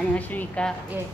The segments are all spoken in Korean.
안녕하십니까. 예.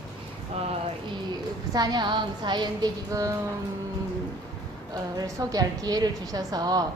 이 부산형 사회연대기금을 소개할 기회를 주셔서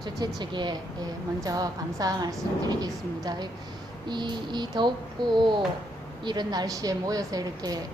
주최 측에 먼저 감사 말씀드리겠습니다. 이 덥고 이런 날씨에 모여서 이렇게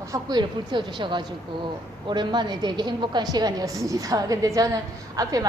학구일을 불태워 주셔가지고 오랜만에 되게 행복한 시간이었습니다. 근데 저는 앞에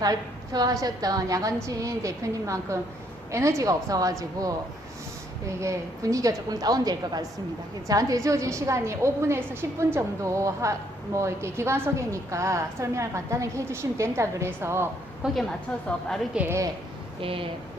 발표하셨던 양원진 대표님만큼 에너지가 없어가지고 이게 분위기가 조금 다운될 것 같습니다. 저한테 주어진 시간이 5분에서 10분 정도 뭐 이렇게 기관 소개니까 설명을 간단하게 해주시면 된다 그래서 거기에 맞춰서 빠르게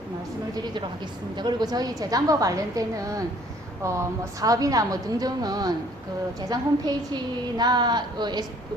말씀을 드리도록 하겠습니다. 그리고 저희 재단과 관련되는 뭐 사업이나 뭐 등등은 그 재단 홈페이지나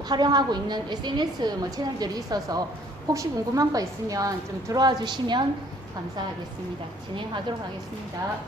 활용하고 있는 SNS 뭐 채널들이 있어서 혹시 궁금한 거 있으면 좀 들어와 주시면 감사하겠습니다. 진행하도록 하겠습니다.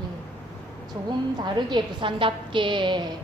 예, 조금 다르게 부산답게가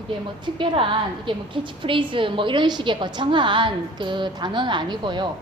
이게 뭐 특별한 이게 뭐 캐치프레이즈 뭐 이런 식의 거창한 그 단어는 아니고요.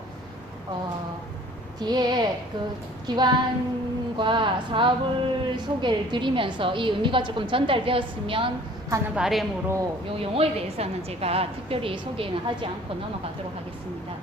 뒤에 그 기관과 사업을 소개를 드리면서 이 의미가 조금 전달되었으면 하는 바람으로 이 용어에 대해서는 제가 특별히 소개는 하지 않고 넘어가도록 하겠습니다.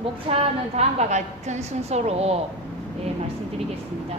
목차는 다음과 같은 순서로 말씀드리겠습니다.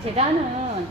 재단은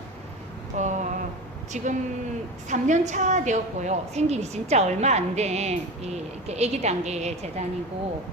지금 3년 차 되었고요. 생긴 지 진짜 얼마 안 된 이렇게 애기 단계의 재단이고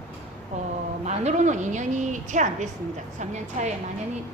만으로는 2년이 채 안 됐습니다. 3년 차에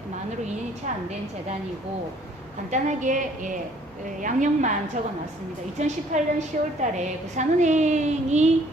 만으로 2년이 채 안 된 재단이고 간단하게 양력만 적어놨습니다. 2018년 10월 달에 부산은행이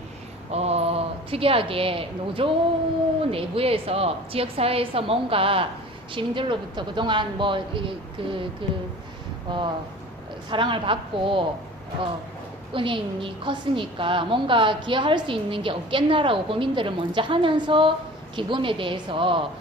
특이하게 노조 내부에서 지역사회에서 뭔가 시민들로부터 그동안 뭐 사랑을 받고 은행이 컸으니까 뭔가 기여할 수 있는 게 없겠나라고 고민들을 먼저 하면서 기금에 대해서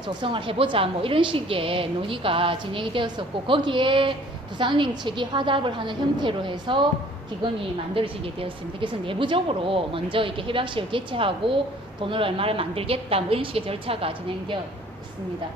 조성을 해보자 뭐 이런 식의 논의가 진행이 되었었고 거기에 부산은행 측이 화답을 하는 형태로 해서 기금이 만들어지게 되었습니다. 그래서 내부적으로 먼저 이렇게 협약식을 개최하고 돈을 얼마를 만들겠다 뭐 이런 식의 절차가 진행되었습니다.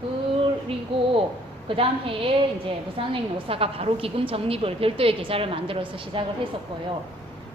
그리고 그 다음 해에 이제 부산은행 노사가 바로 기금 적립을 별도의 계좌를 만들어서 시작을 했었고요.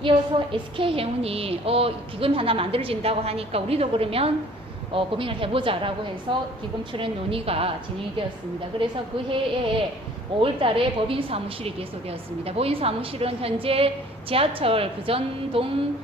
이어서 SK해운이 기금 하나 만들어진다고 하니까 우리도 그러면 고민을 해보자라고 해서 기금 출연 논의가 진행이 되었습니다. 그래서 그 해에 5월 달에 법인 사무실이 개소되었습니다. 법인 사무실은 현재 지하철 부전동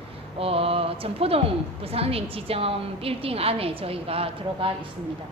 전포동 부산은행 지점 빌딩 안에 저희가 들어가 있습니다.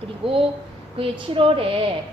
그리고 그해 7월에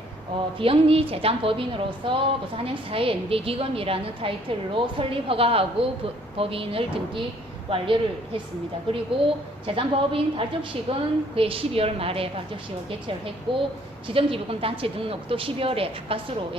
비영리 재단 법인으로서 부산은행 사회연대기금이라는 타이틀로 설립 허가하고 법인을 등기 완료를 했습니다. 그리고 재단법인 발족식은 그해 12월 말에 발족식을 개최를 했고 지정기부금 단체 등록도 12월에 가까스로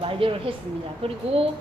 완료를 했습니다. 그리고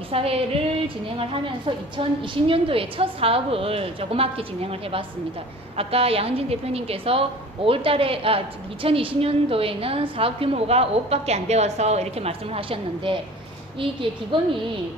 이사회를 진행을 하면서 2020년도에 첫 사업을 조그맣게 진행을 해봤습니다. 아까 양은진 대표님께서 5월달에 2020년도에는 사업 규모가 5억밖에 안 되어서 이렇게 말씀을 하셨는데 이게 기금이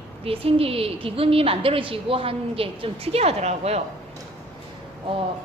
만들어지고 한 게 좀 특이하더라고요.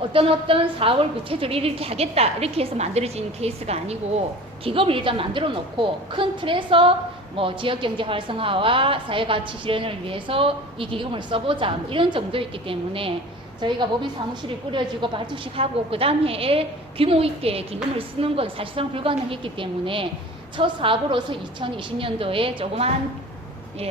어떤 사업을 구체적으로 이렇게 하겠다 이렇게 해서 만들어진 케이스가 아니고 기금을 일단 만들어 놓고 큰 틀에서 뭐 지역경제 활성화와 사회가치 실현을 위해서 이 기금을 써보자 뭐 이런 정도였기 때문에 저희가 법인 사무실을 꾸려지고 발주식하고 그 다음 해에 규모 있게 기금을 쓰는 건 사실상 불가능했기 때문에 첫 사업으로서 2020년도에 조그만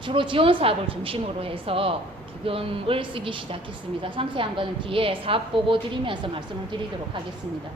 주로 지원 사업을 중심으로 해서 기금을 쓰기 시작했습니다. 상세한 거는 뒤에 사업 보고 드리면서 말씀을 드리도록 하겠습니다.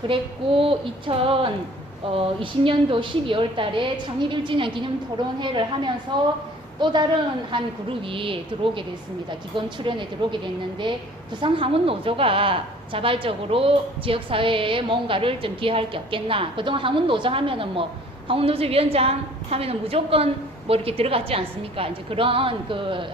그랬고 2020년도 12월 달에 창립 1주년 기념 토론회를 하면서 또 다른 한 그룹이 들어오게 됐습니다. 기금 출연에 들어오게 됐는데 부산 항운노조가 자발적으로 지역사회에 뭔가를 좀 기여할 게 없겠나. 그동안 항운노조 하면은 뭐 항운노조 위원장 하면은 무조건 뭐 이렇게 들어갔지 않습니까? 이제 그런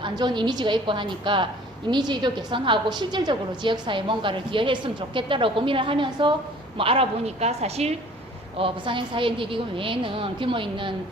안 좋은 이미지가 있고 하니까 이미지도 개선하고 실질적으로 지역사회에 뭔가를 기여했으면 좋겠다라고 고민을 하면서 뭐 알아보니까 사실 부산행 사회연대기금 외에는 규모 있는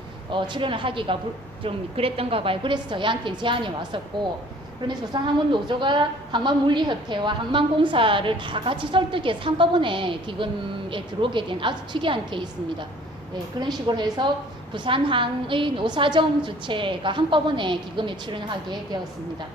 출연을 하기가 좀 그랬던가 봐요. 그래서 저희한테 제안이 왔었고 그러면서 부산항공노조가 항만물리협회와 항만공사를 다 같이 설득해서 한꺼번에 기금에 들어오게 된 아주 특이한 케이스입니다. 네, 그런 식으로 해서 부산항의 노사정 주체가 한꺼번에 기금에 출연하게 되었습니다.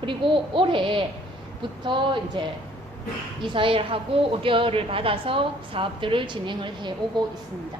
그리고 올해부터 이제 이사회를 하고 의결을 받아서 사업들을 진행을 해오고 있습니다.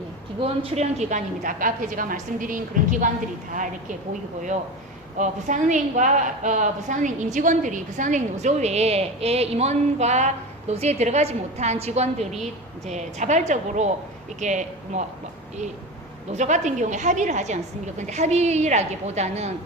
예, 기금 출연 기관입니다. 아까 앞에 제가 말씀드린 그런 기관들이 다 이렇게 보이고요. 부산은행과 부산은행 임직원들이 부산은행 노조 외에 임원과 노조에 들어가지 못한 직원들이 이제 자발적으로 이렇게 이 노조 같은 경우에 합의를 하지 않습니까? 근데 합의라기보다는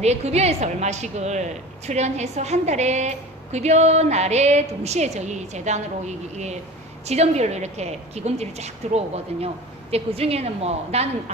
내 급여에서 얼마씩을 출연해서 한 달에 급여 날에 동시에 저희 재단으로 이게 지점별로 이렇게 기금들이 쫙 들어오거든요. 근데 그 중에는 뭐 나는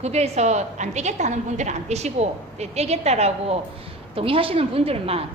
급여에서 안 떼겠다는 분들은 안 떼시고 떼겠다라고 동의하시는 분들만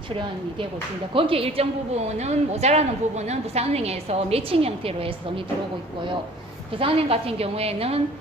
출연이 되고 있습니다. 거기에 일정 부분은 모자라는 부분은 부산은행에서 매칭 형태로 해서 돈이 들어오고 있고요. 부산은행 같은 경우에는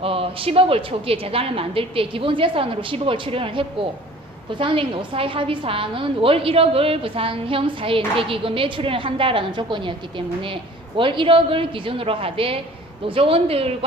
10억을 초기에 재단을 만들 때 기본 재산으로 10억을 출연을 했고 부산은행 노사의 합의사항은 월 1억을 부산형 사회연대기금에 출연을 한다라는 조건이었기 때문에 월 1억을 기준으로 하되 노조원들이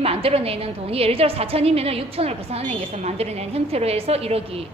만들어내는 돈이 예를 들어 4천이면 6천을 부산은행에서 만들어내는 형태로 해서 1억이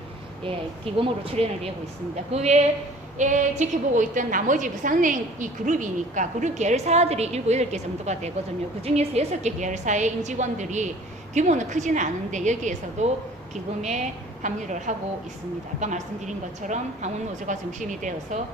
기금으로 출연을 되고 있습니다. 그 외에 지켜보고 있던 나머지 부산은행 이 그룹이니까 그룹 계열사들이 7, 8개 정도가 되거든요. 그 중에서 6개 계열사의 임직원들이 규모는 크지는 않은데 여기에서도 기금에 합류를 하고 있습니다. 아까 말씀드린 것처럼 항운노조가 중심이 되어서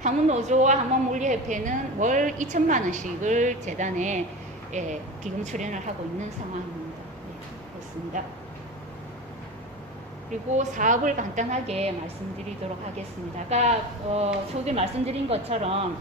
항운노조와 항만물리협회는 월 2천만 원씩을 재단에 기금 출연을 하고 있는 상황입니다. 네, 그렇습니다. 그리고 사업을 간단하게 말씀드리도록 하겠습니다. 아까 초기 말씀드린 것처럼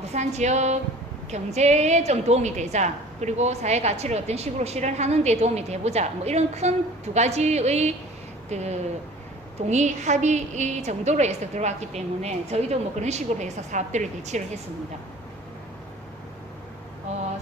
부산 지역 경제에 좀 도움이 되자, 그리고 사회 가치를 어떤 식으로 실현하는 데 도움이 돼보자, 뭐 이런 큰 두 가지의 동의 합의 정도로 해서 들어왔기 때문에 저희도 뭐 그런 식으로 해서 사업들을 배치를 했습니다.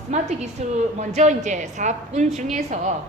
스마트 기술 먼저 이제 사업군 중에서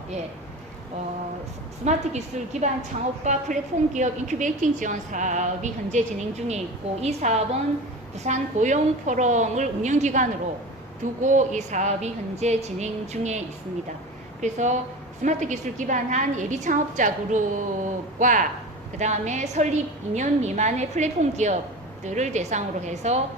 스마트 기술 기반 창업과 플랫폼 기업 인큐베이팅 지원 사업이 현재 진행 중에 있고, 이 사업은 부산 고용 포럼을 운영기관으로 두고 이 사업이 현재 진행 중에 있습니다. 그래서 스마트 기술 기반한 예비 창업자 그룹과 그 다음에 설립 2년 미만의 플랫폼 기업들을 대상으로 해서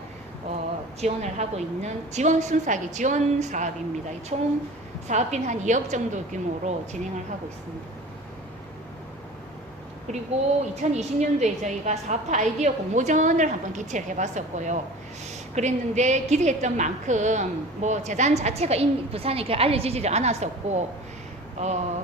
지원을 하고 있는 순수하게 지원 사업입니다. 총 사업비는 한 2억 정도 규모로 진행을 하고 있습니다. 그리고 2020년도에 저희가 사업화 아이디어 공모전을 한번 개최를 해봤었고요. 그랬는데 기대했던 만큼 뭐 재단 자체가 이미 부산에 알려지지도 않았었고,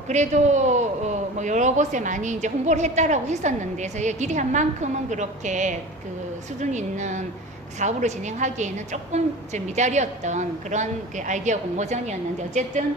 그래도 뭐 여러 곳에 많이 이제 홍보를 했다라고 했었는데 저희가 기대한 만큼은 그렇게 그 수준 있는 사업으로 진행하기에는 조금 좀 미달이었던 그런 그 아이디어 공모전이었는데, 어쨌든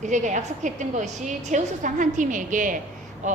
저희가 약속했던 것이 최우수상 한 팀에게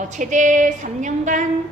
최대 3년간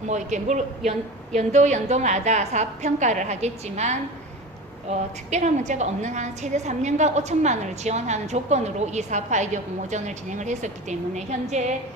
뭐 이렇게 연도마다 사업 평가를 하겠지만 특별한 문제가 없는 한 최대 3년간 5천만 원을 지원하는 조건으로 이 사업 아이디어 공모전을 진행을 했었기 때문에 현재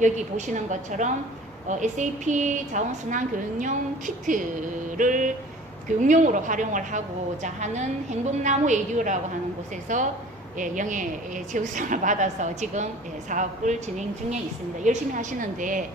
여기 보시는 것처럼 SAP 자원순환 교육용 키트를 교육용으로 활용을 하고자 하는 행복나무 에듀라고 하는 곳에서 영예 최우수상을 받아서 지금 사업을 진행 중에 있습니다. 열심히 하시는데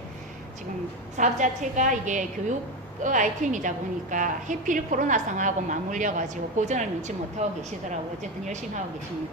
지금 사업 자체가 이게 교육 아이템이다 보니까 해필 코로나 상황하고 맞물려 가지고 고전을 면치 못하고 계시더라고요. 어쨌든 열심히 하고 계십니다.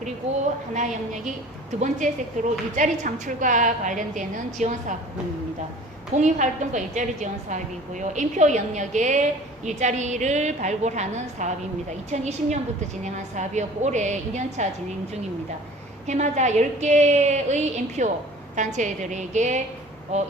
그리고 하나 영역이 두 번째 섹터로 일자리 창출과 관련되는 지원 사업 부분입니다. 공익활동과 일자리 지원 사업이고요. MPO 영역에 일자리를 발굴하는 사업입니다. 2020년부터 진행한 사업이었고 올해 2년차 진행 중입니다. 해마다 10개의 MPO 단체들에게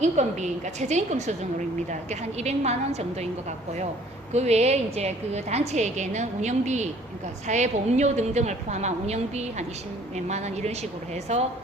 인건비, 그러니까 최저임금 수준으로입니다. 한 200만 원 정도인 것 같고요. 그 외에 이제 그 단체에게는 운영비, 그러니까 사회보험료 등등을 포함한 운영비 한 20몇만 원 이런 식으로 해서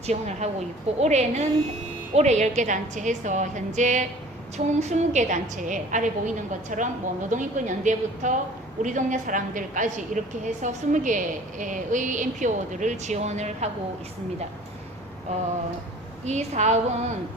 지원을 하고 있고, 올해 10개 단체 해서 현재 총 20개 단체, 아래 보이는 것처럼 뭐 노동인권연대부터 우리 동네 사람들까지 이렇게 해서 20개의 NPO들을 지원을 하고 있습니다. 이 사업은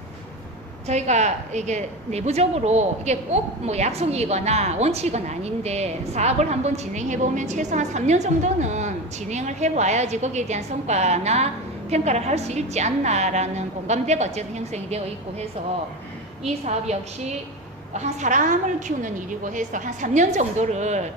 저희가 이게 내부적으로 이게 꼭 뭐 약속이거나 원칙은 아닌데, 사업을 한번 진행해 보면 최소한 3년 정도는 진행을 해봐야지 거기에 대한 성과나 평가를 할 수 있지 않나라는 공감대가 어쨌든 형성이 되어 있고 해서, 이 사업 역시 한 사람을 키우는 일이고 해서 한 3년 정도를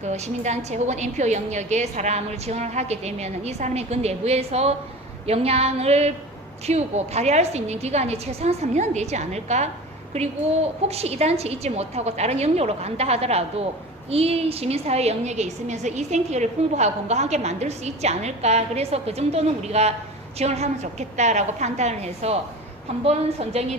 그 시민단체 혹은 NPO 영역에 사람을 지원을 하게 되면 이 사람이 그 내부에서 역량을 키우고 발휘할 수 있는 기간이 최소한 3년 되지 않을까? 그리고 혹시 이 단체 있지 못하고 다른 영역으로 간다 하더라도 이 시민사회 영역에 있으면서 이 생태계를 풍부하고 건강하게 만들 수 있지 않을까? 그래서 그 정도는 우리가 지원을 하면 좋겠다라고 판단을 해서 한번 선정이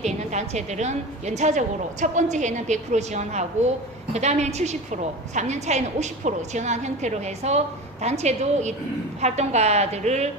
되는 단체들은 연차적으로 첫 번째 해는 100% 지원하고 그 다음에는 70%, 3년 차에는 50% 지원한 형태로 해서 단체도 이 활동가들을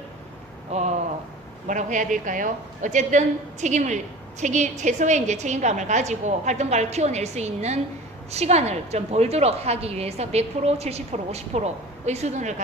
뭐라고 해야 될까요? 어쨌든 최소의 이제 책임감을 가지고 활동가를 키워낼 수 있는 시간을 좀 벌도록 하기 위해서 100%, 70%, 50%의 수준을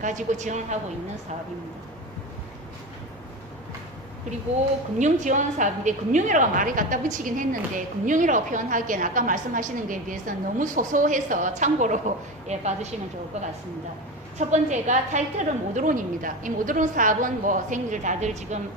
가지고 지원을 하고 있는 사업입니다. 그리고 금융 지원 사업인데, 금융이라고 말이 갖다 붙이긴 했는데 금융이라고 표현하기엔 아까 말씀하시는 것에 비해서 너무 소소해서 참고로 봐주시면 좋을 것 같습니다. 첫 번째가 타이틀은 모드론입니다. 이 모드론 사업은 뭐 생들 다들 지금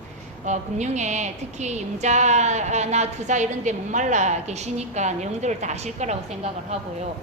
금융에 특히 융자나 투자 이런 데 목말라 계시니까 내용들을 다 아실 거라고 생각을 하고요.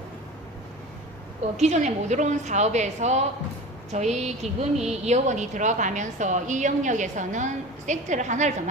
기존의 모드론 사업에서 저희 기금이 2억 원이 들어가면서 이 영역에서는 섹트를 하나를 더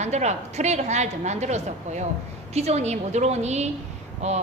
트랙을 하나를 더 만들었었고요. 기존이 모드론이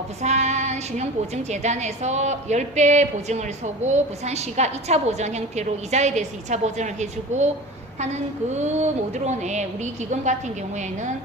부산 신용보증재단에서 10배 보증을 서고 부산시가 2차 보전 형태로 이자에 대해서 2차 보전을 해주고 하는 그 모드론에 우리 기금 같은 경우에는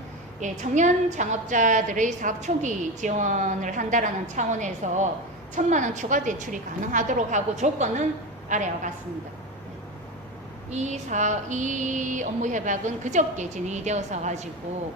청년 창업자들의 사업 초기 지원을 한다라는 차원에서 1,000만 원 추가 대출이 가능하도록 하고 조건은 아래와 같습니다. 이 업무 협약은 그저께 진행이 되어서 가지고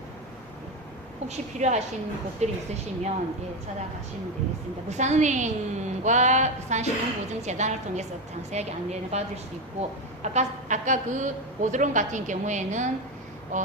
혹시 필요하신 것들이 있으시면 찾아가시면 되겠습니다. 부산은행과 부산신용보증재단을 통해서 상세하게 안내를 받을 수 있고, 아까 그 모드론 같은 경우에는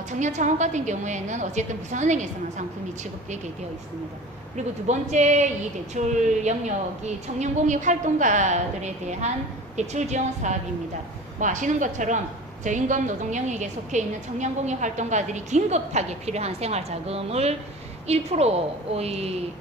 청년 창업 같은 경우에는 어쨌든 부산은행에서만 상품이 취급되게 되어 있습니다. 그리고 두 번째 이 대출 영역이 청년공익 활동가들에 대한 대출 지원 사업입니다. 뭐 아시는 것처럼 저임금 노동 영역에 속해 있는 청년공익 활동가들이 긴급하게 필요한 생활자금을 1%의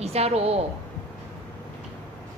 이자로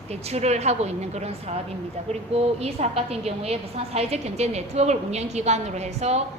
대출을 하고 있는 그런 사업입니다. 그리고 이 사업 같은 경우에 부산 사회적 경제 네트워크를 운영기관으로 해서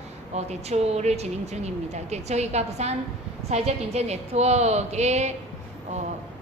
대출을 진행 중입니다. 저희가 부산 사회적 경제 네트워크에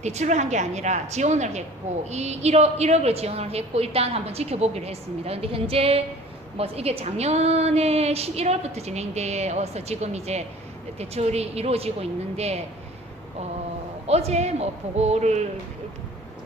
대출을 한 게 아니라 지원을 했고, 이 1억을 지원을 했고 일단 한번 지켜보기로 했습니다. 근데 현재 뭐 이게 작년에 11월부터 진행되어서 지금 이제 대출이 이루어지고 있는데, 어제 뭐 보고를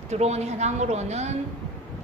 들어온 현황으로는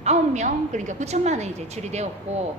9명, 그러니까 9천만 원이 대출이 되었고,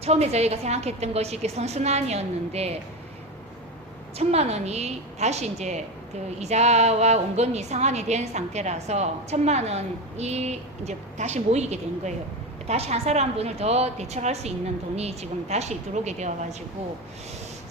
처음에 저희가 생각했던 것이 이렇게 선순환이었는데 1,000만 원이 다시 이제 그 이자와 원금이 상환이 된 상태라서 1,000만 원이 이제 다시 모이게 된 거예요. 다시 한 사람 분을 더 대출할 수 있는 돈이 지금 다시 들어오게 되어가지고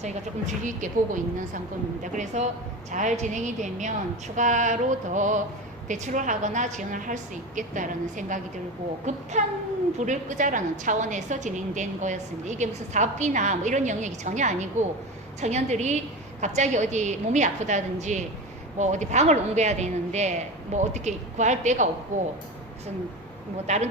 저희가 조금 주의 있게 보고 있는 상품입니다. 그래서 잘 진행이 되면 추가로 더 대출을 하거나 지원을 할 수 있겠다라는 생각이 들고, 급한 불을 끄자라는 차원에서 진행된 거였습니다. 이게 무슨 사업비나 뭐 이런 영역이 전혀 아니고, 청년들이 갑자기 어디 몸이 아프다든지 뭐 어디 방을 옮겨야 되는데 뭐 어떻게 구할 데가 없고, 무슨 뭐 다른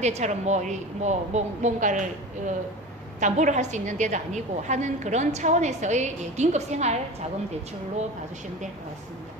데처럼 뭔가를 담보를 할 수 있는 데도 아니고 하는 그런 차원에서의 긴급 생활 자금 대출로 봐주시면 될 것 같습니다.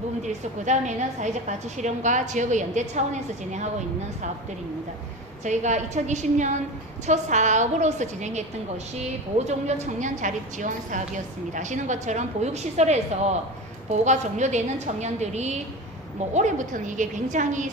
부분들이 있어. 그 다음에는 사회적 가치 실현과 지역의 연대 차원에서 진행하고 있는 사업들입니다. 저희가 2020년 첫 사업으로서 진행했던 것이 보호종료 청년 자립 지원 사업이었습니다. 아시는 것처럼 보육시설에서 보호가 종료되는 청년들이 뭐 올해부터는 이게 굉장히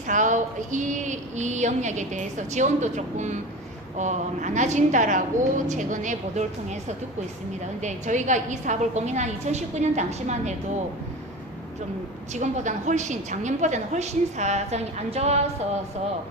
이 영역에 대해서 지원도 조금 많아진다라고 최근에 보도를 통해서 듣고 있습니다. 근데 저희가 이 사업을 고민한 2019년 당시만 해도 좀 지금보다는 훨씬, 작년보다는 훨씬 사정이 안 좋아서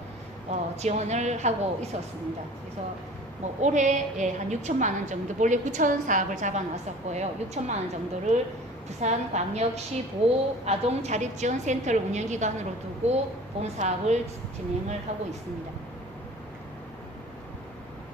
지원을 하고 있었습니다. 그래서 뭐 올해 한 6천만 원 정도, 원래 9천 사업을 잡아놨었고요. 6천만 원 정도를 부산광역시 보아동자립지원센터를 운영기관으로 두고 본사업을 진행을 하고 있습니다.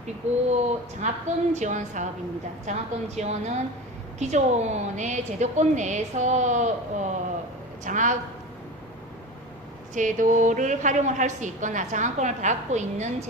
그리고 장학금 지원 사업입니다. 장학금 지원은 기존의 제도권 내에서 장학 제도를 활용을 할 수 있거나 장학금을 받고 있는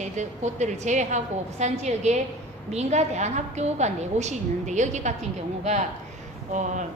곳들을 제외하고 부산 지역에 민가 대안학교가 4곳이 있는데 여기 같은 경우가 뭐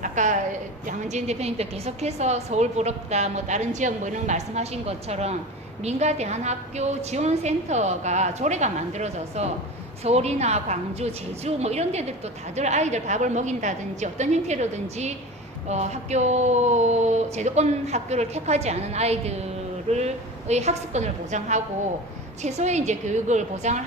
아까 양은진 대표님도 계속해서 서울 부럽다 뭐 다른 지역 뭐 이런 말씀하신 것처럼 민가 대안학교 지원센터가 조례가 만들어져서 서울이나 광주, 제주 뭐 이런 데들도 다들 아이들 밥을 먹인다든지 어떤 형태로든지 학교 제도권 학교를 택하지 않은 아이들의 학습권을 보장하고 최소의 이제 교육을 보장을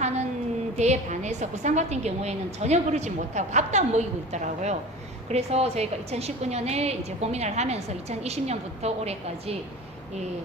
하는 데에 반해서 부산 같은 경우에는 전혀 그러지 못하고 밥도 안 먹이고 있더라고요. 그래서 저희가 2019년에 이제 고민을 하면서 2020년부터 올해까지 이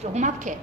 조그맣게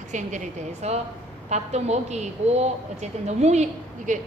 학생들에 대해서 밥도 먹이고 어쨌든 너무 이게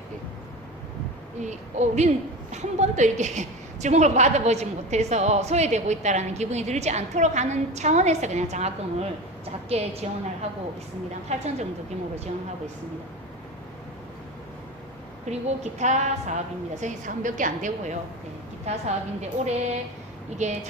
우린 한 번도 이렇게 주목을 받아보지 못해서 소외되고 있다라는 기분이 들지 않도록 하는 차원에서 그냥 장학금을 작게 지원을 하고 있습니다. 8천 정도 규모로 지원을 하고 있습니다. 그리고 기타 사업입니다. 저희 사업 몇 개 안 되고요. 기타 사업인데 올해 이게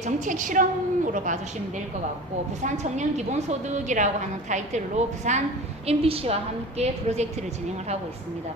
정책 실험으로 봐주시면 될 것 같고 부산 청년 기본소득이라고 하는 타이틀로 부산 MBC와 함께 프로젝트를 진행을 하고 있습니다.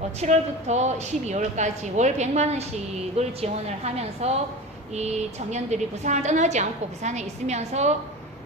7월부터 12월까지 월 100만 원씩을 지원을 하면서 이 청년들이 부산을 떠나지 않고 부산에 있으면서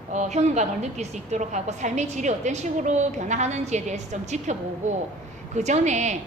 효능감을 느낄 수 있도록 하고 삶의 질이 어떤 식으로 변화하는지에 대해서 좀 지켜보고 그 전에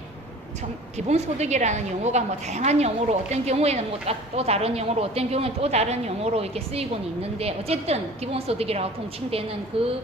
기본소득이라는 용어가 뭐 다양한 용어로 어떤 경우에는 뭐 또 다른 용어로 어떤 경우에는 또 다른 용어로 이렇게 쓰이고는 있는데 어쨌든 기본소득이라고 통칭되는 그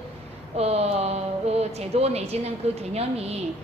제도 내지는 그 개념이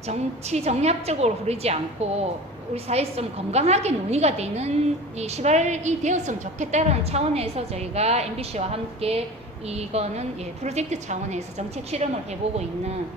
정치 정략적으로 흐르지 않고 우리 사회에서 좀 건강하게 논의가 되는 이 시발이 되었으면 좋겠다라는 차원에서 저희가 MBC와 함께 이거는 프로젝트 차원에서 정책 실험을 해보고 있는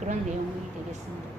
그런 내용이 되겠습니다.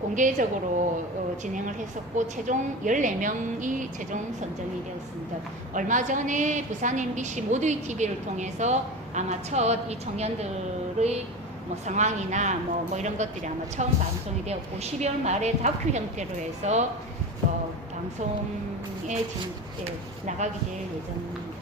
공개적으로 진행을 했었고 최종 14명이 최종 선정이 되었습니다. 얼마 전에 부산 MBC 모두의 TV를 통해서 아마 첫 이 청년들의 뭐 상황이나 뭐 이런 것들이 아마 처음 방송이 되었고 12월 말에 다큐 형태로 해서 방송에 나가게 될 예정입니다.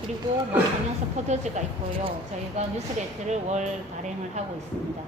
그리고 뭐 동영상 포토즈가 있고요. 저희가 뉴스레터를 월 발행을 하고 있습니다.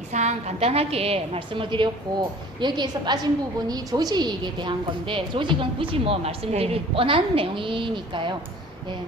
이상 간단하게 말씀을 드렸고 여기에서 빠진 부분이 조직에 대한 건데 조직은 굳이 뭐 말씀드릴 뻔한 내용이니까요.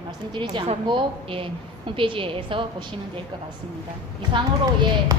말씀드리지 감사합니다. 않고 홈페이지에서 보시면 될 것 같습니다. 이상으로 저희 지금